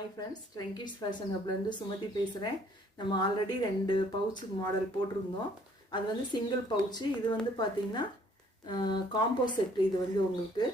Hi friends, Trenkids Fashion Hubல இருந்து சுமதி பேசுறேன். நம்ம ஆல்ரெடி ரெண்டு பவுச் மாடல் போட்டுருந்தோம். அது வந்து சிங்கிள் பவுச். இது வந்து பாத்தீங்கன்னா காம்போ செட். இது வந்து உங்களுக்கு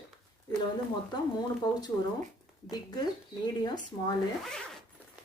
இதுல வந்து மொத்தம் 3 பவுச் வரும். Big, medium, small.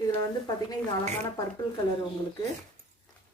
இதுல வந்து பாத்தீங்கன்னா இது அழகான பர்பிள் கலர் உங்களுக்கு.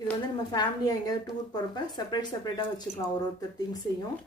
இது வந்து நம்ம ஃபேமிலியா எங்க டூர் போறப்ப செப்பரேட்டா வச்சுக்கலாம் ஒருத்தர் திங்ஸையும்.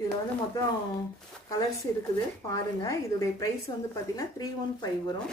இதுல வந்து மொத்தம் கலர்ஸ் இருக்குது பாருங்க. இதோட பிரைஸ் வந்து பாத்தீங்கன்னா 315 வரும்.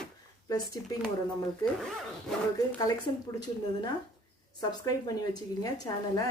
ப்ளஸ் ஷிப்பிங் வரும் நம்மளுக்கு. உங்களுக்கு கலெக்ஷன் பிடிச்சிருந்ததுன்னா சப்ஸ்கிரைப் பண்ணி வச்சுக்கிங்க சேனலை.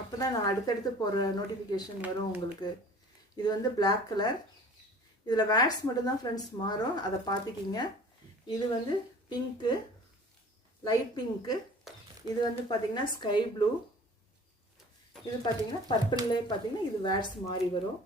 அப்போ தான் நான் அடுத்தடுத்து போகிற நோட்டிஃபிகேஷன் வரும் உங்களுக்கு. இது வந்து பிளாக் கலர். இதில் வேர்ட்ஸ் மட்டும்தான் ஃப்ரெண்ட்ஸ் மாறும், அதை பார்த்துக்கிங்க. இது வந்து பிங்க்கு, லைட் பிங்க்கு. இது வந்து பார்த்திங்கன்னா ஸ்கை ப்ளூ. இது பார்த்திங்கன்னா பர்பிள்லே பார்த்திங்கன்னா இது வேர்ட்ஸ் மாறி வரும்.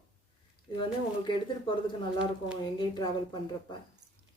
இது வந்து உங்களுக்கு எடுத்துகிட்டு போகிறதுக்கு நல்லாயிருக்கும் எங்கேயும் ட்ராவல் பண்ணுறப்ப.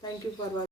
தேங்க்யூ ஃபார் வாட்சிங்.